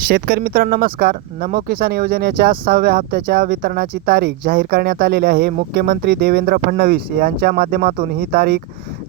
शेतकरी मित्रांनो नमस्कार. नमो किसान योजनेच्या 6व्या हप्त्याच्या वितरणाची तारीख जाहीर करण्यात आलेली आहे. मुख्यमंत्री देवेंद्र फडणवीस यांच्या माध्यमातून ही तारीख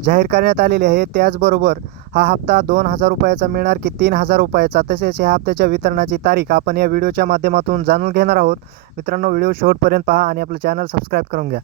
जाहीर करण्यात आलेली आहे. त्याचबरोबर हा हप्ता 2,000 रुपयाचा मिळणार की 3,000 रुपयाचा, तसेच ह्या हप्त्याच्या वितरणाची तारीख आपण या व्हिडिओच्या माध्यमातून जाणून घेणार आहोत. मित्रांनो, व्हिडिओ शेवटपर्यंत पहा आणि आपलं चॅनल सबस्क्राईब करून घ्या.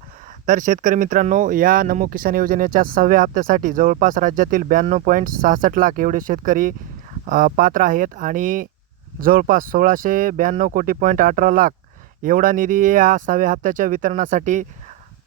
तर शेतकरी मित्रांनो, या नमो किसान योजनेच्या 6व्या हप्त्यासाठी जवळपास राज्यातील 92.66 लाख एवढे शेतकरी पात्र आहेत आणि जवळपास 1692 कोटी 18 लाख एवढा निधी या 6व्या हप्त्याच्या वितरणासाठी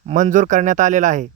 मंजूर करण्यात आलेला आहे.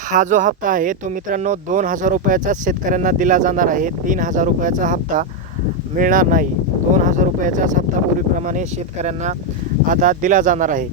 हा जो हप्ता आहे तो मित्रांनो 2,000 रुपयाचा शेतकऱ्यांना दिला जाणार आहे. 3,000 रुपयाचा हप्ता मिळणार नाही. 2,000 रुपयाचाच हप्ता पूर्वीप्रमाणे शेतकऱ्यांना आता दिला जाणार आहे,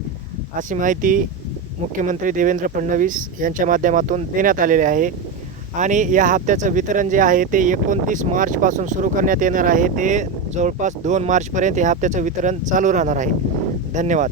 अशी माहिती मुख्यमंत्री देवेंद्र फडणवीस यांच्या माध्यमातून देण्यात आलेली आहे. आणि या हप्त्याचं वितरण जे आहे ते 29 मार्चपासून सुरू करण्यात येणार आहे. ते जवळपास 2 मार्चपर्यंत या हप्त्याचं वितरण चालू राहणार आहे. धन्यवाद.